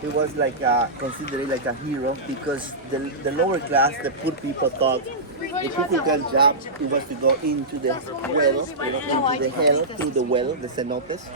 he was like considered like a hero because the lower class, the poor people thought the Kukulkan job it was to go into the well, into the hell through the well, the cenotes,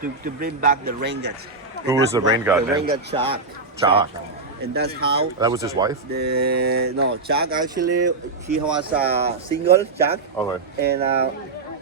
to bring back the rain gods. Who And was that's the why rain god the rain name? god Chak. Chak. And that's how That was his wife? the no Chak actually he was a single Chak, Okay. and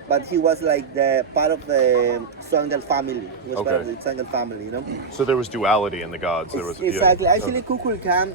but he was like the part of the Sangal family. He was part of Okay. the Sangal family, So there was duality in the gods. There was Exactly. yeah. Actually, Kukulkan,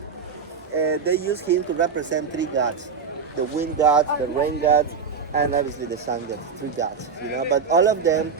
they use him to represent three gods: the wind gods, the rain gods, and obviously the sun gods. Three gods, But all of them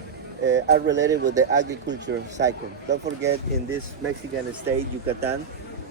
are related with the agriculture cycle. Don't forget, in this Mexican state, Yucatan,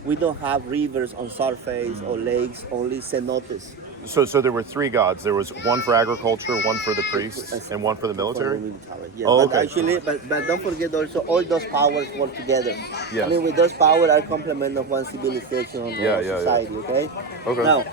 we don't have rivers on surface or lakes, only cenotes. So there were three gods. There was one for agriculture, one for the priests, and one for the For the military. military, yes. Oh, But okay. actually, but don't forget also all those powers work together. Yeah. I mean, with those powers are complement of one civilization or society. Okay. Okay. Now,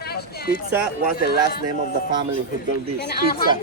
Itza was the last name of the family who built this. Itza.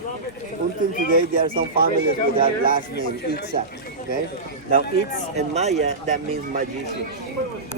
Until today, there are some families with that last name, Itza. Okay. Now, Itz and Maya that means magicians.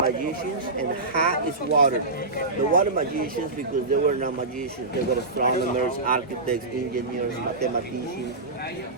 Magicians, and Ha is water. The water magicians because they were not magicians. They were astronomers, architects, engineers, mathematicians.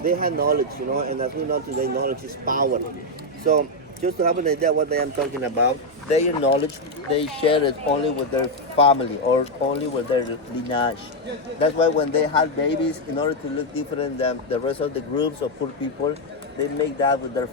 They had knowledge, and as we know today, knowledge is power. So just to have an idea what I am talking about, their knowledge, they share it only with their family or only with their lineage. That's why when they had babies, in order to look different than the rest of the groups of poor people, they make that with their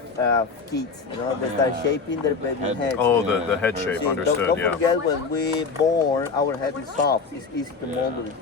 kids. They start shaping their baby heads. Oh, the head shape. See, Understood. don't Yeah. forget when we born, our head is soft. It's easy to mold it.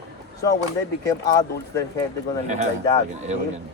So when they become adults, their head they're gonna look like that. Like an alien.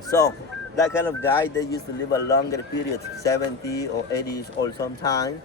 So that kind of guy, they used to live a longer period, 70 or 80 years old sometime.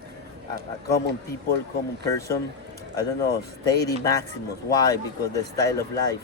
A common people, common person, I don't know, 80 maximus. Why? Because the style of life.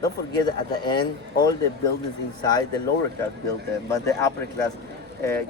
Don't forget that at the end, all the buildings inside, the lower class built them, but the upper class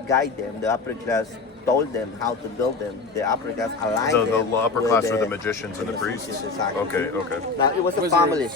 guide them. The upper class told them how to build them. The upper class aligned The them. upper with class were the magicians and the magicians, priests. exactly. Okay. Okay. Now it was a family.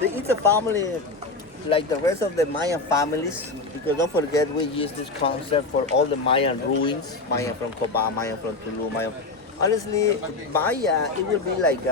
It's a family like the rest of the Mayan families, because don't forget we use this concept for all the Mayan ruins, Mayan from Cobá, Mayan from Tulu, Mayan. Honestly, Maya, it will be like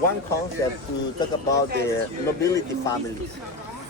one concept to talk about the nobility families.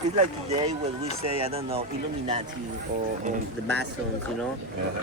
It's like today when we say, I don't know, Illuminati or the Masons,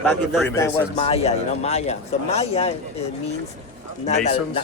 Back the in that time was Freemasons. Maya, Maya. So Maya means not Masons?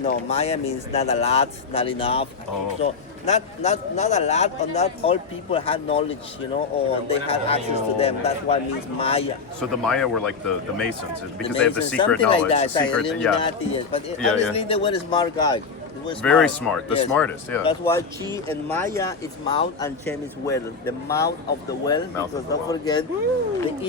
no, Maya means not a lot, not enough. Oh. So not a lot, or not all people had knowledge, or they had access to them. That's what it means Maya. So the Maya were like the Masons because they have the Masons, secret something knowledge. like that, Secret, yeah. Illuminati, yes. But honestly, they were a smart guy. They were Very smart. The yes. smartest. Yeah. That's why Chi and Maya is mouth and Chem is well. The mouth of the well, Mouth because of the don't well. forget, the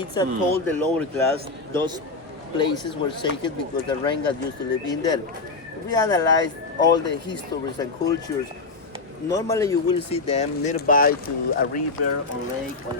Itza told the lower class those places were sacred because the Rengas used to live in there. If we analyze all the histories and cultures, normally you will see them nearby to a river or lake or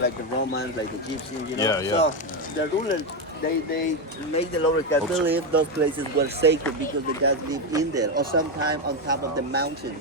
like the Romans, like the Egyptians, Yeah, yeah. So the rulers, they make the lower class believe those places were sacred because the gods live in there or sometime on top of the mountain.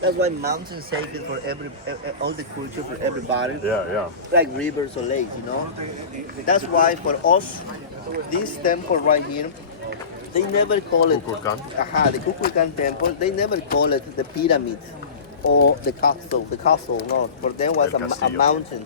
That's why mountains sacred for all the culture for everybody, Yeah. like rivers or lakes, That's why for us, this temple right here, they never call it Kukulkan? the Kukulkan temple. They never call it the pyramid or the castle. The castle, no, for them was El a castillo. mountain.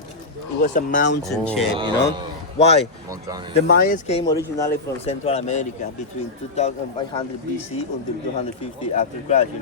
It was a mountain shape, Oh. Why? Montaña. The Mayans came originally from Central America between 2500 BC until 250 after Christ,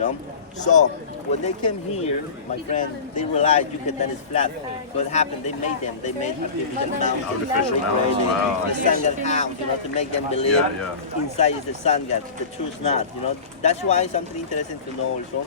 So when they came here, my friend, they realized Yucatan is flat. What happened? They made artificial mountains. Artificial They mountains, created wow. the sun god house, to make them believe Yeah. inside is the sun god, the truth not, That's why something interesting to know also.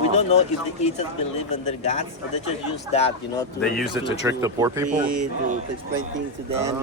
We don't know if the Itzas believe in their gods, or they just use that, They use it to trick the poor people? To explain things to them,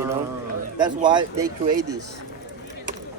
That's why they create this.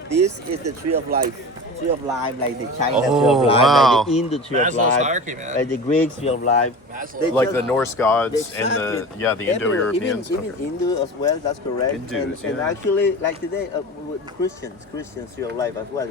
This is the tree of life. Tree of life, like the China tree Oh, of life, wow. like the Hindu tree of Maslow's life, hierarchy, man. like the Greek tree of life. They Like just- the Norse gods and the Exactly. Indo-Europeans. Even Okay. Hindu as well, that's correct. Hindus, and yeah. actually, like today, with Christians tree of life as well,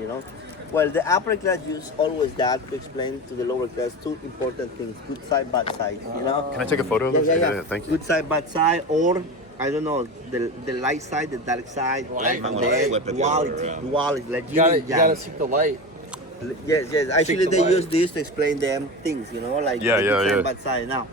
Well, the upper class use always that to explain to the lower class two important things: good side, bad side. Can I take a photo of this? Yeah. Thank you. Good side, bad side, or I don't know, the light side, the dark side, life and wanna death, flip it the other way duality, around. duality, like You gotta, yin and yang. seek the light. Yes, yes. Actually, the they light. use this to explain them things, like Yeah, the yeah, good side yeah. and bad side. Now,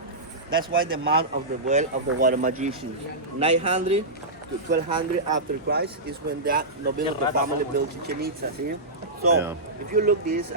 that's why the man of the well of the water magicians, 900 to 1200 after Christ, is when that nobility family built Chichen Itza. See, so Yeah. if you look these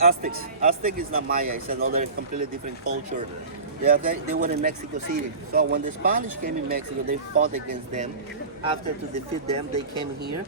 Aztecs, Aztec is not Maya. It's another completely different culture. Yeah, they were in Mexico City. So when the Spanish came in Mexico, they fought against them. After to defeat them, they came here.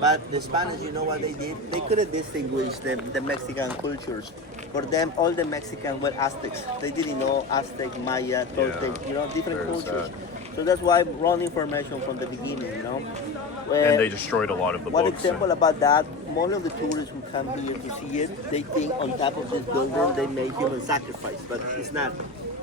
But the Spanish, you know what they did? They couldn't distinguish the Mexican cultures. For them, all the Mexicans were Aztecs. They didn't know Aztec, Maya, Toltec, different very cultures. sad. So that's why wrong information from the beginning. And they destroyed a lot of the One books. example about that, most of the tourists who come here to see it, they think on top of this building they make human sacrifice, but it's not.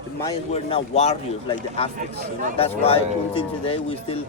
The Mayans were not warriors like the Aztecs. That's why until today we still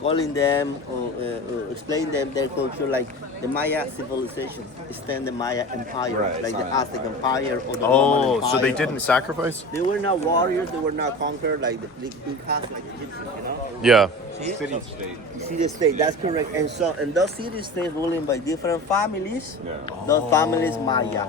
calling them or explain them their culture like the Maya civilization, extend the Maya empire, Right, like the it's not Aztec empire or the Roman Oh, empire. so they didn't sacrifice? They were not warriors. They were not conquered like the Incas, like the Egyptians. Yeah. City state. City state, that's correct. And those city states ruling by different families. Yeah. Those families Maya.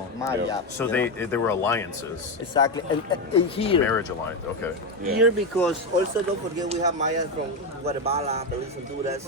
So you know? they were alliances. Exactly. And here, Marriage alliance. Okay. Yeah. here because also don't forget we have Mayas from Guatemala, Belize, Honduras,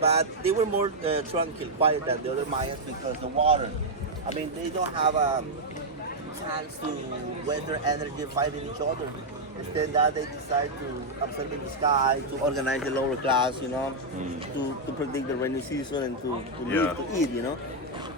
but they were more tranquil, quiet than the other Mayas because the water. I mean, they don't have a chance to waste their energy fighting each other. Instead, that they decide to observe the sky, to organize the lower class, to predict the rainy season and to live, to eat,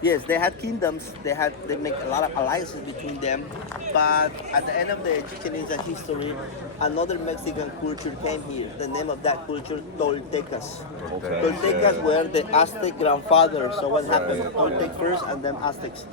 Yes, they had kingdoms. They make a lot of alliances between them. But at the end of the Chichen Itza history, another Mexican culture came here. The name of that culture, Toltecas. Toltecas were the Aztec grandfathers. So what happened? Toltec first and then Aztecs.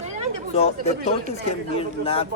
So the Toltecs came here not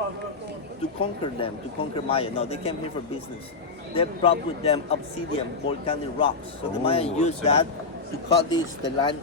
to conquer them, to conquer Maya. No, they came here for business. They brought with them obsidian, volcanic rocks. So the Maya used that to cut the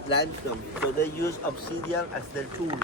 limestone. So they use obsidian as their tools,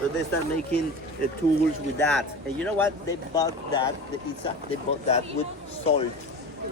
So they start making the tools with that. And you know what? They bought that, the Itza, they bought that with salt.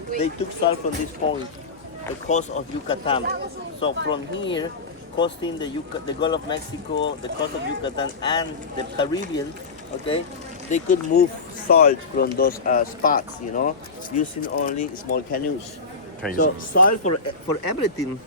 They took salt from this point, the coast of Yucatan. So from here, coasting the Gulf of Mexico, the coast of Yucatan, and the Caribbean, okay, they could move salt from those spots, using only small canoes. So salt for everything.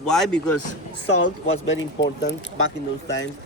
Why? Because salt was very important back in those times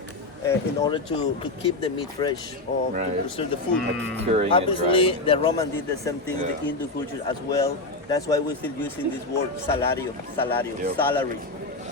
in order to keep the meat fresh or to preserve the food. Curing it, Obviously, right. the Roman did the same thing, the Hindu culture as well. That's why we're still using this word salario, salary.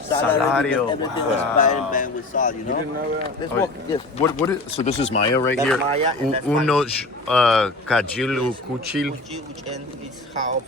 Salario, Because everything wow. was banned with salt, You didn't know that? Let's walk. Yes. What is, so this is Maya right That's here? Maya and that's Uno kajilu kuchil. Chichen is how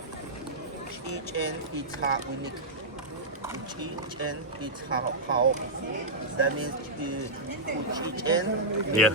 Chichen is how we make Chichen is how that means Chichen. Yeah.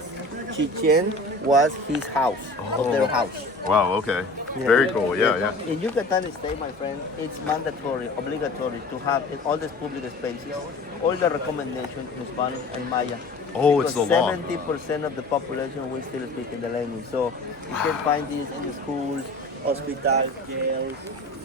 Chichen was his house, of their house. Wow, okay. Yeah. Very cool. Yeah. In Yucatan state, my friend, it's mandatory, obligatory to have in all these public spaces all the recommendations in Spanish and Maya. Oh, it's Because the law. 70% of the population will still speak in the language. So you can find this in the schools, hospitals, jails,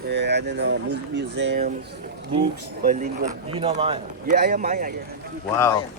I don't know, museums, books, bilingual. You know mine. Yeah, I am Maya. Yeah. Wow. Maya.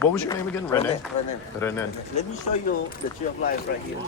What was your name again? Rene? Rene. Rene. Let me show you the tree of life right here.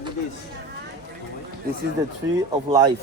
Look at this. This is the tree of life.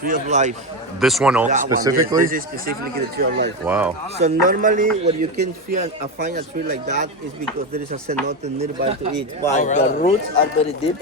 Tree of life. This one That one, yes, specifically? this is specifically the tree of life. Wow. So normally when you can find a tree like that is because there is a cenote nearby to eat. Why? The roots are very deep,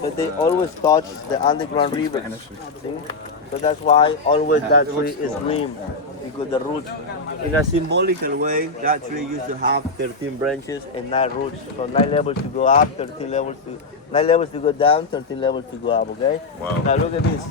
but they always touch the underground river. See? So that's why always that tree is green, because the roots, in a symbolical way, that tree used to have 13 branches and 9 roots. So 9 levels to go up, 13 levels to 9 levels to go down, 13 levels to go up. Okay? Wow. Now look at this.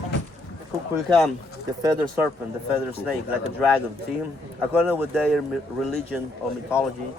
Kukulkam, the feather serpent, the feather snake, like a dragon. See, according with their religion or mythology,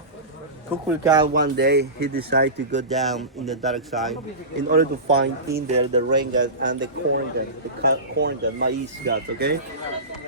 Kukulkan one day he decided to go down in the dark side in order to find in there the rain god and the corn god, corn god, maize god. Okay.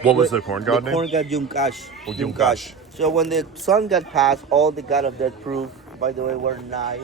What was the corn The god name? corn god Yunkash. Oh, Yunkash. So when the sun got passed, all the god of death proof, by the way, were nine.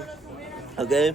Okay.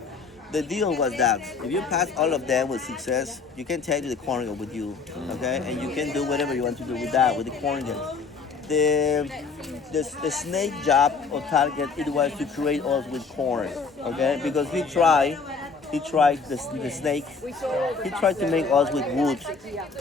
The deal was that if you pass all of them with success, you can take the corn god with you. Okay, and you can do whatever you want to do with that with the corn god. The, the snake job or target it was to create us with corn. Okay, because he tried the snake. He tried to make us with wood,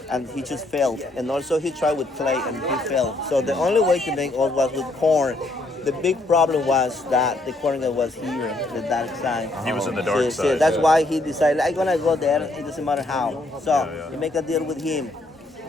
and he just failed. And also he tried with clay, and he failed. So the only way to make us was with corn. The big problem was that the corn god was here, the dark side. He was in the dark So side. that's why he decided I'm gonna go there. It doesn't matter how. So you make a deal with him.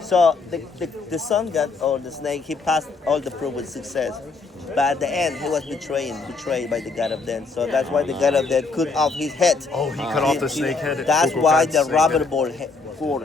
So the sun god or the snake, he passed all the proof with success. But at the end, he was betrayed by the god of death. So that's why the god of death cut off his head. Oh, he cut off the snake head. That's why Kukulkan's the snake rubber head. ball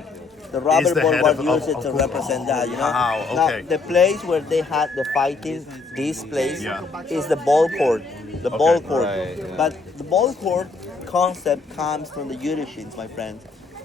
the rubber the ball head was of- used of to Kukulkan. represent that, you know. Wow, okay. Now, the place where they had the fighting, this place, Yeah. is the ball court. The ball court. Right, yeah. But the ball court concept comes from the Europeans, my friends.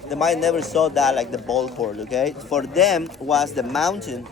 They might never saw that like the ball court, okay? For them was the mountain,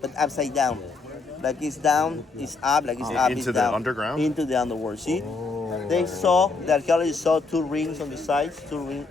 but upside down. Like it's down, it's up, like it's up, Into it's the down. underground? Into the underworld, see? They saw, the archaeologists saw two rings on the sides,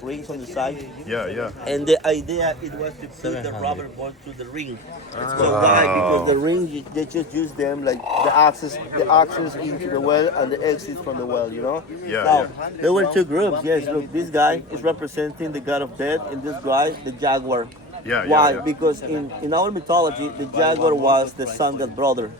rings on the sides. Yeah, yeah. And the idea it was to put the rubber ball to the ring. So why? Because the ring they just use them like the access into the well and the exit from the well. You know. Yeah, Now yeah. there were two groups. Yes, look, this guy is representing the god of death, and this guy the jaguar. Yeah, yeah, Why? yeah. Because in our mythology, the jaguar was the sun god brother.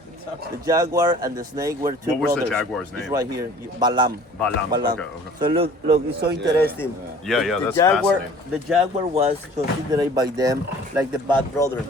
The jaguar and the snake were two What was the brothers. jaguar's It's name? right here, Balam. Balam, okay, okay. So look, it's so interesting. Yeah, yeah, The that's jaguar, fascinating. the jaguar was considered by them like the bad brother.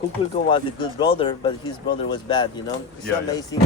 Kukulkan was a good brother, but his brother was bad. You know, it's Yeah, yeah. amazing.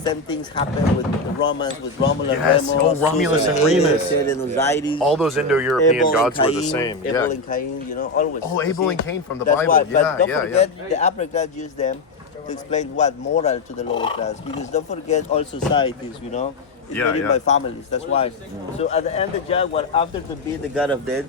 Same things happen with the Romans, with Romulus Yes, and oh, Remus, Romulus and Hades, Remus. and Osiris. All those Indo-European Abel and gods were the Cain, same. Abel Yeah. and Cain, you know, always. Oh, You Abel see? and Cain from the That's Bible. why. Yeah, But don't yeah, forget, the upper class used them to explain what moral to the lower class. Because don't forget all societies, you know, it's Yeah, made yeah. by families. That's why. So at the end, the jaguar, after to be the god of death,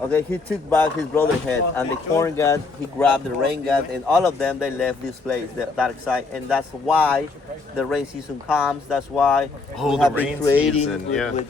okay, he took back his brother's head, and the corn god, he grabbed the rain god, and all of them they left this place, the dark side, and that's why the rain season comes. That's why Oh, we the have been rain creating season, yeah. with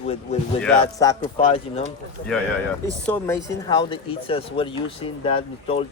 Yeah. that sacrifice, you know. Yeah, yeah, yeah. It's so amazing how the Itzas were using that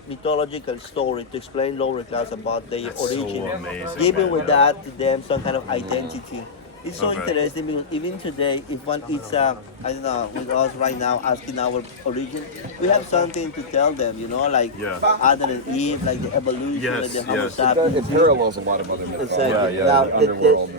mythological story to explain lower class about their That's so origin, amazing, giving man. with that to them some kind of identity. It's so Okay. interesting because even today, if one Itza, I don't know, with us right now asking our origin, we have something to tell them, you know, like Yeah. Adam and Eve, like the evolution, Yes, like the Homo yes. sapiens. It parallels a lot of other mythology. Exactly. Yeah, Now, the underworld.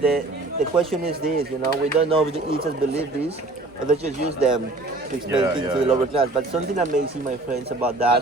the question is this, you know, we don't know if the Itzas believe this, or they just use them to explain Yeah, things yeah, to the yeah. lower class. But something amazing, my friends, about that,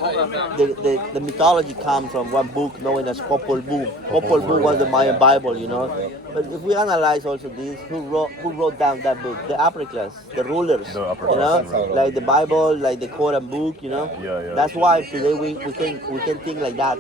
the mythology comes from one book known as Popol Vuh. Popol Vuh was the Mayan Bible, you know. But if we analyze also this, who wrote down that book? The upper class, the rulers, The upper you class, know, right. like the Bible, like the Quran book, you know. Yeah, yeah. That's why today we can think like that.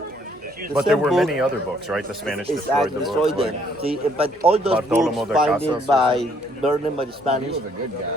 The But there same were book- many other books, right? The Spanish it's destroyed the destroyed book. them. See, but all those Bartolomeo books de founded Casas, by burning by the Spanish.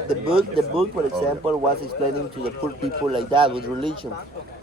The book, for example, was explaining to the poor people like that with religion.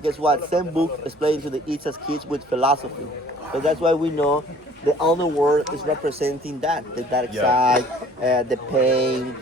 Guess what? Same book explaining to the Itza's kids with philosophy. So that's why we know the underworld is representing that, the dark Yeah. side, the pain,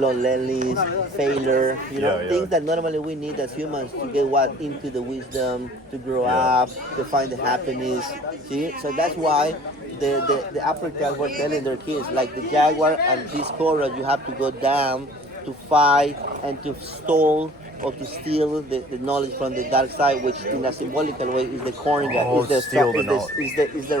loneliness, failure, you know, Yeah, yeah. things that normally we need as humans to get what into the wisdom, to grow Yeah. up, to find the happiness. See, so that's why the upper class were telling their kids, like the jaguar and this cobra, you have to go down to fight and to stole or to steal the knowledge from the dark side, which in a symbolical way is the corn god, Oh, is the steal the is knowledge. is the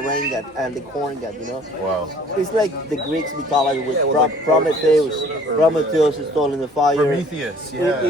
rain god and the corn god, you know. Wow. It's like the Greeks mythology with Prometheus. Prometheus is stolen the fire. Prometheus, yeah.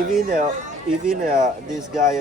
Even this guy,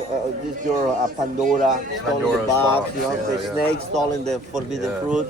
this girl, Pandora, stolen Pandora's the box. box, You know, yeah, the yeah. snake stolen the forbidden Yeah. fruit.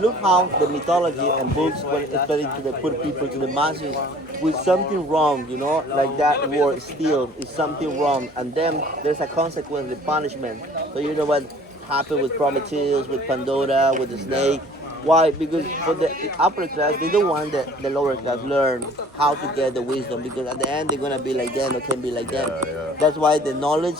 Look how the mythology and books when explaining to the poor people, to the masses, with something wrong, you know, like that word steal is something wrong, and then there's a consequence, the punishment. So you know what happened with Prometheus, with Pandora, with the snake. Why? Because for the upper class, they don't want the lower class learn how to get the wisdom. Because at the end, they're gonna be like them or can be like them. Yeah. That's why the knowledge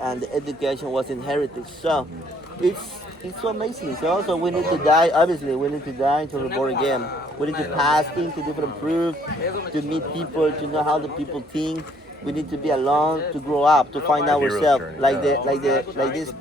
and the education was inherited. So it's so amazing. So we need to die. Obviously, we need to die to be born again. We need to pass into different proofs, to meet people, to know how the people think. We need to be alone to grow up, to find The hero's ourselves, journey, like yeah. like this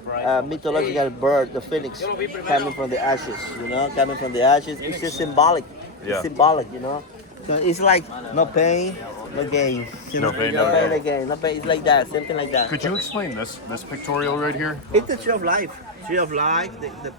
mythological bird, the phoenix, coming from the ashes. You know, coming from the ashes. It's just symbolic. Yeah. It's symbolic. You know. So it's like no pain, no gain. You No know? pain, no no gain. gain. No pain. It's like that. Something like that. Could you explain this pictorial right here? It's the tree of life. Tree of life,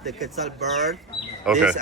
the quetzal bird. Okay. This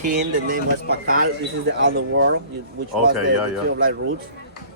king, the name was Pacal. This is the other world, which was Okay, the tree of life roots.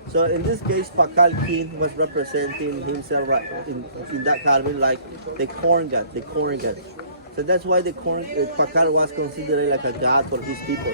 So in this case, Pacal king was representing himself right in that carving like the corn god, the corn god. So that's why the corn Pacal was considered like a god for his people.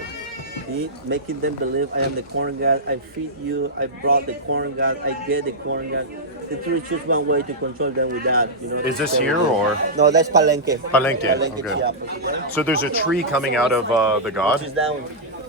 He making them believe I am the corn god, I feed you, I brought the corn god, I get the corn god. The tree choose one way to control them with that. You know. Is this here or? No, that's Palenque. Palenque, okay. Chiapas, okay? So there's a tree coming out of the Which god? is down.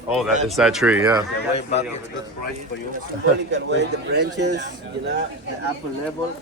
Oh, that is that tree, yeah. Way back, it's good price for you. Symbolical way, the branches, you know, the upper level,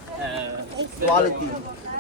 quality,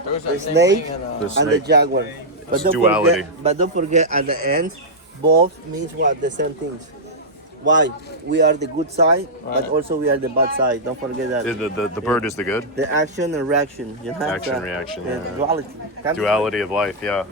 the snake and the snake. jaguar. It's duality. But don't forget, at the end, both means what? The same things. Why? We are the good side, but also we are the bad side. Don't forget that. The bird is the good? The action and reaction. You know? Action, So, reaction, the yeah. duality. Duality of life, yeah.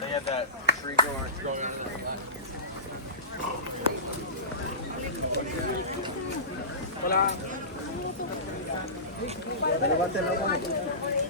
They had that tree going under the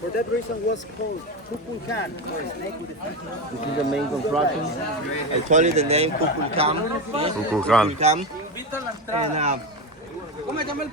For that reason was called Kukulkan, or snake with a feet. This is the main construction. I told you the name Kukulkan. Kukulkan. And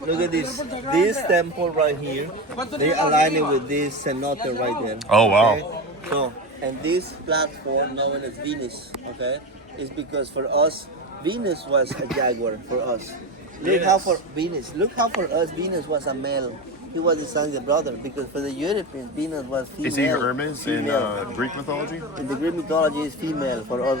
look at this. This temple right here, they align it with this cenote right there. Oh, wow. Okay? So, and this platform known as Venus, okay, is because for us, Venus was a jaguar for us. Look how for us Venus was a male. He was the son of the brother because for the Europeans Venus was female. Is he Hermes in Female. Greek mythology? In the Greek mythology is female, for us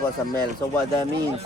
was a male. So what that means,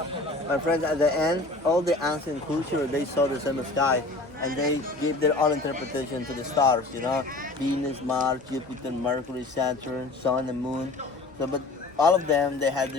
my friends, at the end, all the ancient culture, they saw the same sky and they gave their own interpretation to the stars, you know, Venus, Mars, Jupiter, Mercury, Saturn, Sun and Moon. So, but all of them, they had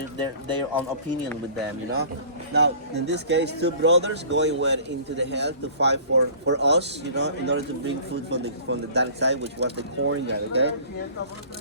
their own opinion with them, you know. Now, in this case, two brothers going went into the hell to fight for us, you know, in order to bring food from the dark side, which was the corn god, okay?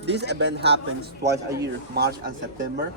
This event happens twice a year, March and September.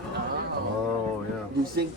Oh, yeah.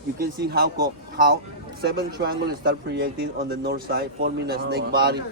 You can see how seven triangles start projecting on the north side, forming a snake body.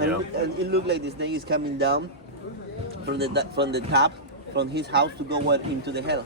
And, Yeah. and it looked like the snake is coming down from the top, from his house to go into the hell.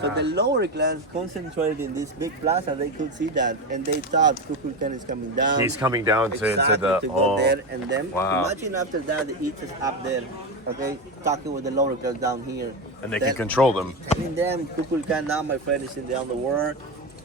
So the lower class concentrated in this big plaza, they could see that, and they thought Kukulkan is coming down. He's coming down Exactly, to the. to go Oh, there, and then wow. imagine after that the Itza's up there, okay, talking with the lower class down here. And they Then- can control them. telling them Kukulkan now, my friend, is in the underworld.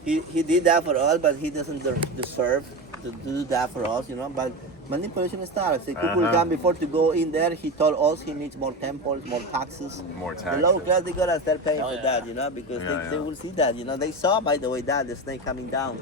He did that for us, but he doesn't deserve to do that for us, you know. But manipulation starts. Kukulkan, before to go in there, he told us he needs more temples, more taxes. More The taxes. lower class, they gotta start paying for that, you know, because Yeah, they yeah. will see that, you know. They saw, by the way, that the snake coming down.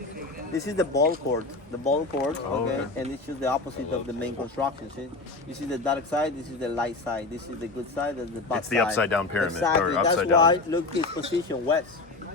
This is the ball court, okay, okay. and it's just the opposite of the main construction. See, you see the dark side, this is the light side, this is the good side, that's the bad It's the side. upside down pyramid, or Exactly. That's upside why down. look his position west,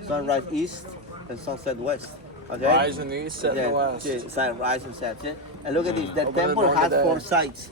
sunrise east and sunset west. Okay. Rise in the east, set in the west. Yeah, sunrise and set. Yeah? And look at this. The Open the temple door has today. 4 sides.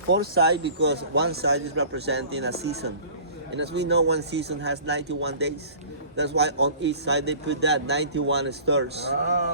4 sides because one side is representing a season, and as we know, one season has 91 days. That's why on each side they put that 91 stars.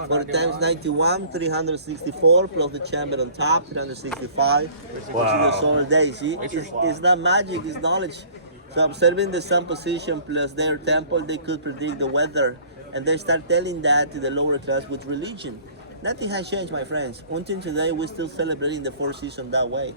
4 times 91, 364 plus the chamber on top, 365. Which is the solar days. See, it's not magic, it's knowledge. So observing the sun position plus their temple, they could predict the weather, and they start telling that to the lower class with religion. Nothing has changed, my friends. Until today, we're still celebrating the 4 season that way.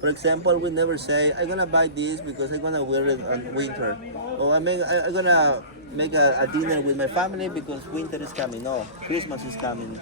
For example, we never say, I'm gonna buy this because I'm gonna wear it in winter. Or I'm gonna make a dinner with my family because winter is coming. No, Christmas is coming.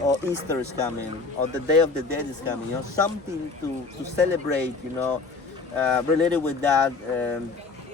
Or Easter is coming. Or the Day of the Dead is coming. You know, something to celebrate, you know, related with that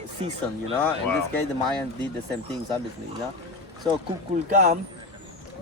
season, you know. In this Wow. case, the Mayans did the same things, obviously, you know. So Kukulkan,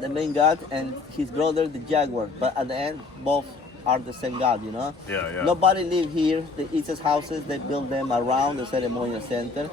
the main god, and his brother, the jaguar. But at the end, both are the same god, you know? Yeah, yeah. Nobody live here. The Itza's houses, they built them around the ceremonial center.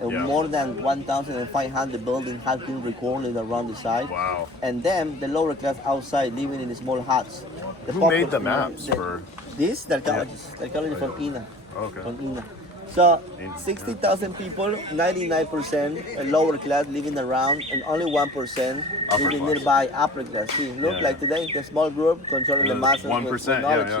Yeah. More than 1,500 buildings have been recorded around the site. Wow. And then the lower class outside living in small huts. Who made the maps for? This? The archaeologists. The archaeologists from INA. Okay. From INA. So 60,000 people, 99% lower class living around, and only 1% Upper living class. nearby upper class. See, look Yeah, like today, the small group controlling the masses 1%, with yeah, knowledge. yeah, yeah.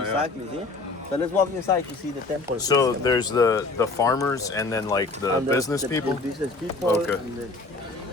Exactly. See. So let's walk inside to see the temple. So there's the farmers and then like the And business people The business people. Okay. And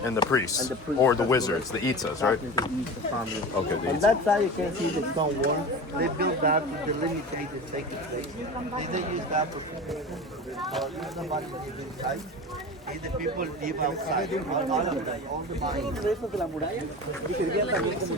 and the priests and the priests or the as wizards, the Itzas, right? exactly, the Itza family. Okay, the On Itza. that side, you can see the stone wall. They built that to delimitate the sacred place. They use that for nobody live inside. The people live outside. All of them, all the mines. restos de la muralla y servían también como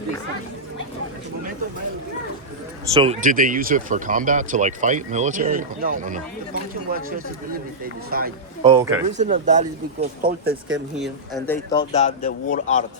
So did they use it for combat to like fight military? No, Oh, no. the function was just to delimitate the site. Oh, The okay. reason of that is because Toltecs came here and they thought that the war art.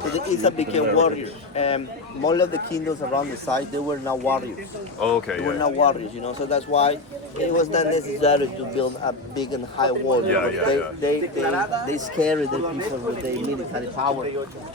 So the Itza became warriors. And all of the kingdoms around the site, they were now warriors. Oh, okay. They were Yeah. not warriors, you know. So that's why it was not necessary to build a big and high wall. Yeah, because yeah, they scared the people with their military power.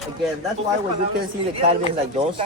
Again, that's why when you can see the carvings like those,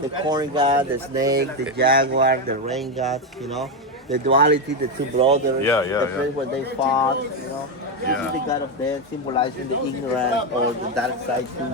the corn god, the snake, the jaguar, the rain god, you know, the duality, the two brothers, Yeah, the yeah, yeah. place where they fought, you know. This Yeah. is the god of death, symbolizing the ignorant or the dark side too.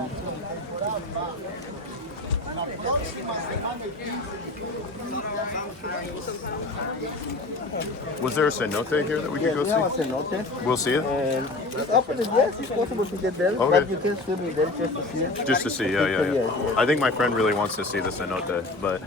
Was there a cenote here that we could Yeah, go we have a see? cenote. We'll see it And it's open, yes, it's possible to get there, Okay. but you can swim in there just to see it. just to see. Yeah, yeah, Yes, yeah. yes. I think my friend really wants to see the cenote, but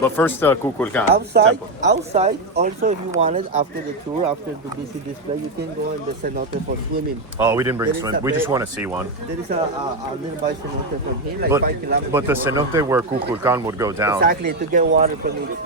but first Kukulkan Outside, temple. outside, also if you wanted, after the tour, after to visit this place, you can go in the cenote for swimming. Oh, we didn't bring There is swim. a We just big- want to see one. There is a nearby cenote from here, like 5 But kilometers. but the away. cenote where Kukulkan would go down, Exactly, to get water from it.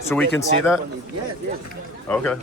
so we Get can see water that. from it. Yes, yes. Okay.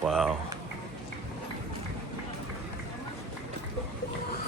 Wow.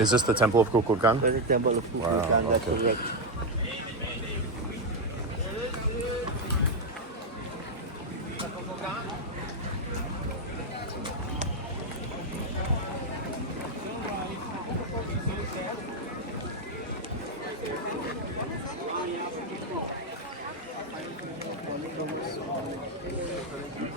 Is this the temple of Kukulkan? That's the temple of Kukulkan, Wow, that's okay. correct.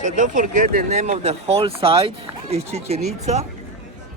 So don't forget the name of the whole site is Chichen Itza,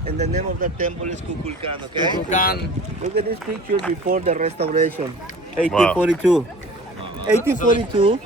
and the name of the temple is Kukulkan, okay? Kukulkan. Look at this picture before the restoration, 1842. 1842,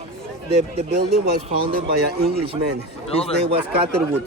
the building was founded by an Englishman. His name was Catherwood.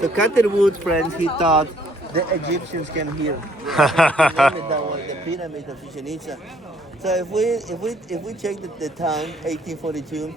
So Catherwood, friends, he thought the Egyptians came here. That was the pyramid of Chichen Itza. So if we check the time, 1842,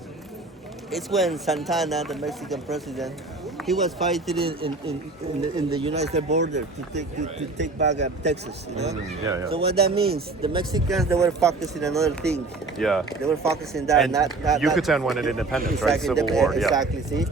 it's when Santana, the Mexican president, he was fighting in the United States border to take back Texas, you know? Yeah, yeah. So what that means, the Mexicans, they were focusing on another thing. Yeah. They were focusing that, And not Yucatan wanted independence, right? exactly, Civil War. Yeah. exactly, see?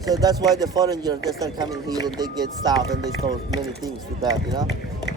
So that's why the foreigners, they start coming here and they get stuff and they stole many things to that, you know?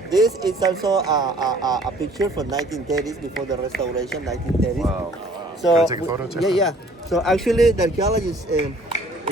This is also a picture from 1930s, before the restoration, 1930s. Wow. So Can I take a photo too? yeah, yeah. So actually, the archaeologists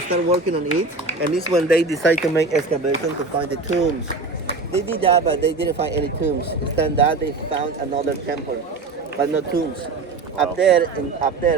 start working on it, and it's when they decide to make excavation to find the tombs. They did that, but they didn't find any tombs. Instead, that they found another temple, but no tombs. Up there,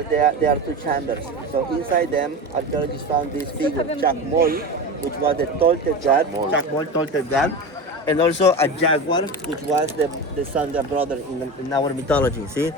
there are two chambers. So inside them, archaeologists found this figure, Chakmol, which was the Toltec god. Chakmol, Toltec god. and also a jaguar, which was the son, the brother in our mythology. See,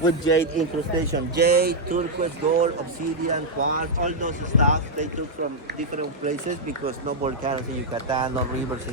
with jade incrustation, jade, turquoise, gold, obsidian, quartz, all those stuff they took from different places because no volcanoes in Yucatan, no rivers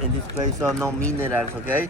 in this place, so no minerals. Okay.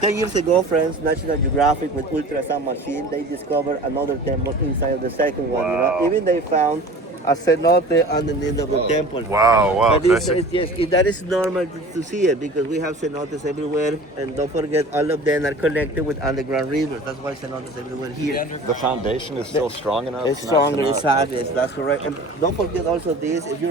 10 years ago, friends, National Geographic with ultrasound machine, they discovered another temple inside of the second one. You know, Wow. even they found a cenote underneath of the temple. Wow. But Can I see? yes, that is normal to see it because we have cenotes everywhere, and don't forget, all of them are connected with underground rivers. That's why cenotes everywhere here. The foundation is still strong enough. It's stronger, exactly. That's correct. And don't forget also this. If you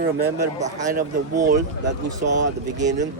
remember, behind of the wall that we saw at the beginning,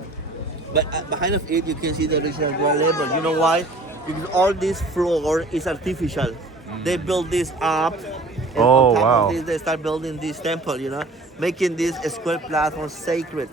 but behind of it, you can see the original ground level. You know why? Because all this floor is artificial. They built this up, and Oh, on top wow. of this, they start building this temple. You know, making this square platform sacred.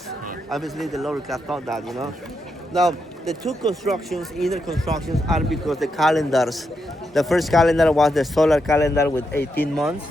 Obviously, the lower class thought that. You know. Now, the two constructions, inner constructions, are because the calendars. The first calendar was the solar calendar with 18 months,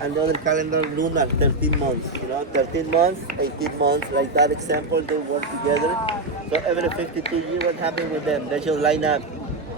and the other calendar lunar 13 months. You know, 13 months, 18 months, like that example, they work together. So every 52 years, what happened with them? They should line up.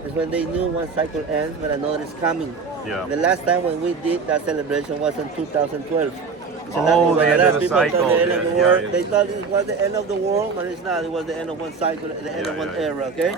It's when they knew one cycle ends, but another is coming. Yeah. The last time when we did that celebration was in 2012. So Oh, when the end a of lot the people thought cycle. the end of the Yeah, world, yeah. they thought it was the end of the world, but it's not. It was the end of one cycle, the end of one era. Okay.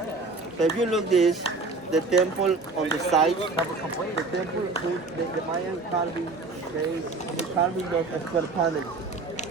So if you look this, the temple on the side, the temple with the Mayan carving, okay, the carving those square panels.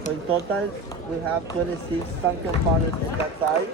So in total, we have 26 sunken panels in that side,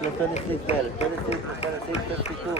plus 26 there, 26, 26, 52,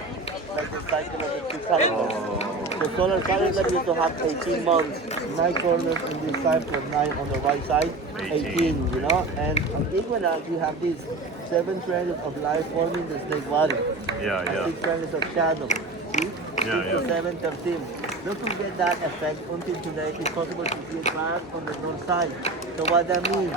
like the cycle of the two calendars. The solar calendar used to have 18 months, 9 corners in this side plus 9 on the right side, 18, you know, and on equinox you have these 7 triangles of light forming the snake body, Yeah, and yeah. 6 triangles of shadow, see? Yeah, 6 yeah. to 7, 13. Don't forget that effect until today it's possible to see it back on the north side. So what that means,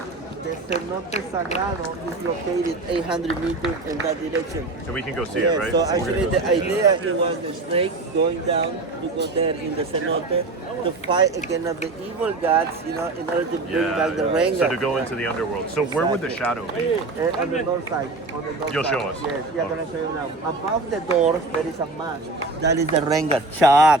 the cenote sagrado is located 800 meters in that direction. So we can go see Yeah, it, right? so We're gonna actually go the see it. idea it was the snake going down to go there in the cenote to fight against the evil gods, you know, in order to bring back the rain So god. to go into the underworld. So where would the Exactly. shadow be? On the north side. On the north You'll side. show us. Yes, we are Oh. gonna show you now. Above the doors there is a mask. That is the rain god. Chak.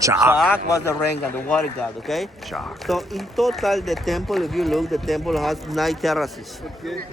Chak. Was the rain god, the water god, okay? Chak. So in total the temple, if you look, the temple has 9 terraces.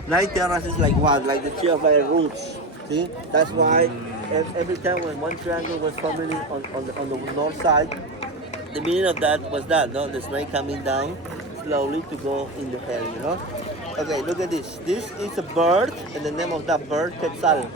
9 terraces like what? Like the tree of fire roots. See? That's why every time when one triangle was forming on the north side, the meaning of that was that, no? The snake coming down slowly to go in the hell, you know? Okay, look at this. This is a bird, and the name of that bird, Quetzal.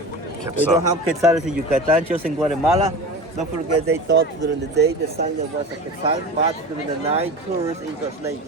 We don't have Quetzales in Yucatan, just in Guatemala. Don't forget they thought during the day the sign that was a Quetzal, but during the night turns into a snake.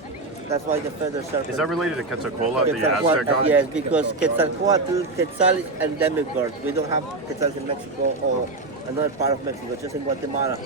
That's why the feather serpent. Is that related to Quetzalcoatl, the Aztec Quetzalcoatl, god? yes, because Quetzalcoatl, Quetzal is endemic bird. We don't have Quetzals in Mexico or another part of Mexico, just in Guatemala.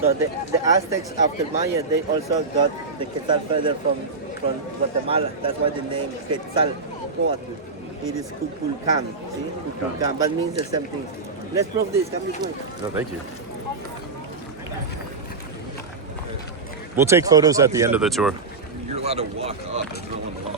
So the Aztecs after Maya, they also got the Quetzal feather from Guatemala. That's why the name Quetzalcoatl. It is Kukulkan, see? Kukulkan, but means the same thing. Let's prove this, come this way. No, thank you. We'll take photos at the end of the tour. You're allowed to walk up. There's no one walk.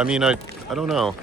I mean, I don't know.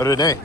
Renee,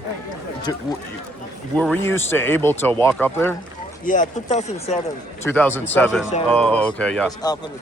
were we used to able to walk up there? Yeah, 2007. 2007. Oh, okay, yeah. Up on the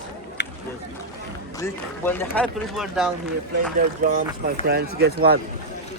when the high priests were down here playing their drums, my friends, guess what?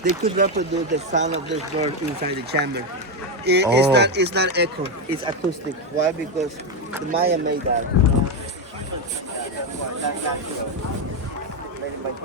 They could reproduce the sound of this bird inside the chamber. It's not echo, it's acoustic. Why? Because the Maya made that. You know? That's natural.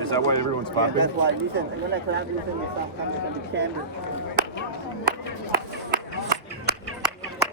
Is that why everyone's Yeah, clapping? that's why. Listen, when I clap, listen, the sound coming from the chamber.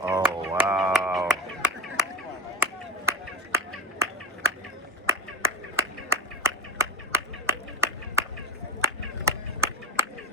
Oh, wow.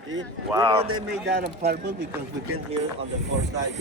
See? Wow. You know they made that on purpose because we can hear on the fourth side.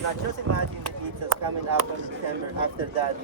Now just imagine the Itzas coming up on December after that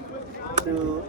to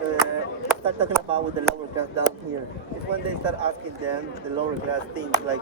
start talking about with the lower class down here. It's when they start asking them, the lower class things like,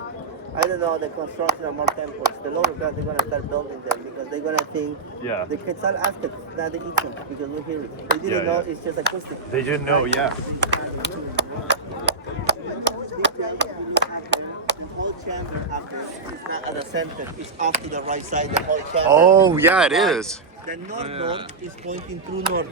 I don't know, the construction of more temples. The lower class, they're going to start building them because they're going to think Yeah. the Quetzal aspect, not the Itzan, because we hear it. They didn't Yeah, know yeah. it's just acoustic. They didn't know, yeah. The whole chamber after is not at the center. It's off to the right side, the whole camera. Oh, yeah, it is. The north is pointing true north.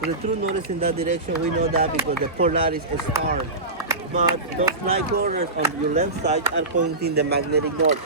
So the true north is in that direction. We know that because the Polaris is star. But those light corners on your left side are pointing the magnetic north.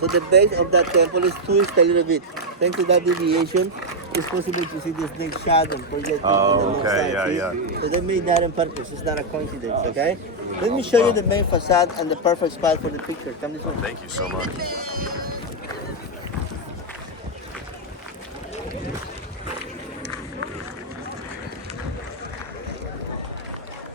So the base of that temple is twisted a little bit. Thanks to that deviation, it's possible to see this big shadow projecting on the Oh, north okay, side. yeah, see? yeah. So they made that on purpose. It's not a coincidence, okay? Let me show you the main facade and the perfect spot for the picture. Come this way. Thank you so much.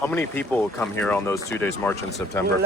How many people come here on those 2 days march in September?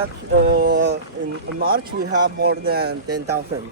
In March, we have more than 10,000.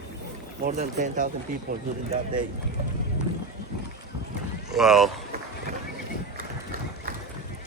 More than 10,000 people during that day. Well,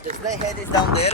The snake head is down there.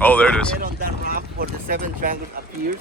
oh, there it is. There on that ramp where the seven triangle appears,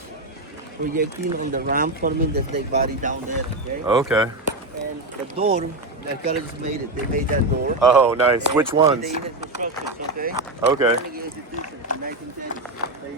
projecting on the ramp, forming the snake body down there. Okay. Okay. And the door, the archaeologists made it. They made that door. Oh, nice. Which The ones? inner constructions, okay? Okay. Farming institutions in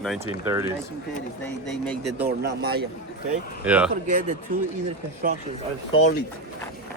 1930s. 1930s. 1930s. They make the door, not Maya. Okay. Yeah. Don't forget the two inner constructions are solid.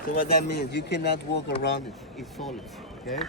So what that means, you cannot walk around it. It's solid. Okay.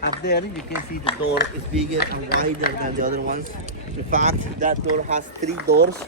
Up there, you can see the door is bigger and wider than the other ones. In fact, that door has 3 doors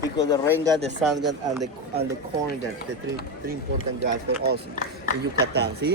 because the rain god, the sun god, and the corn god, the three important gods for us in Yucatan. See?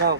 Now,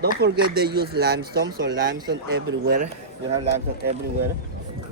don't forget they use limestone, so limestone everywhere. You have limestone everywhere.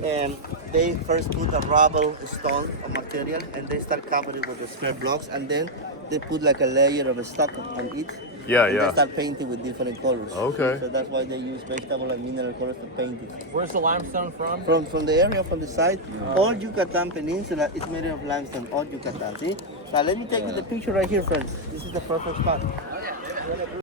And they first put a rubble stone or material, and they start covering it with the square blocks, and then they put like a layer of a stucco on it. Yeah, And yeah. they start painting with different colors. Okay. So that's why they use vegetable and mineral colors to paint it. Where's the limestone from? From the area, from the side, all Yucatan Peninsula is made of limestone, all Yucatan, see? Now let me take you the picture right here, friends. This is the perfect spot.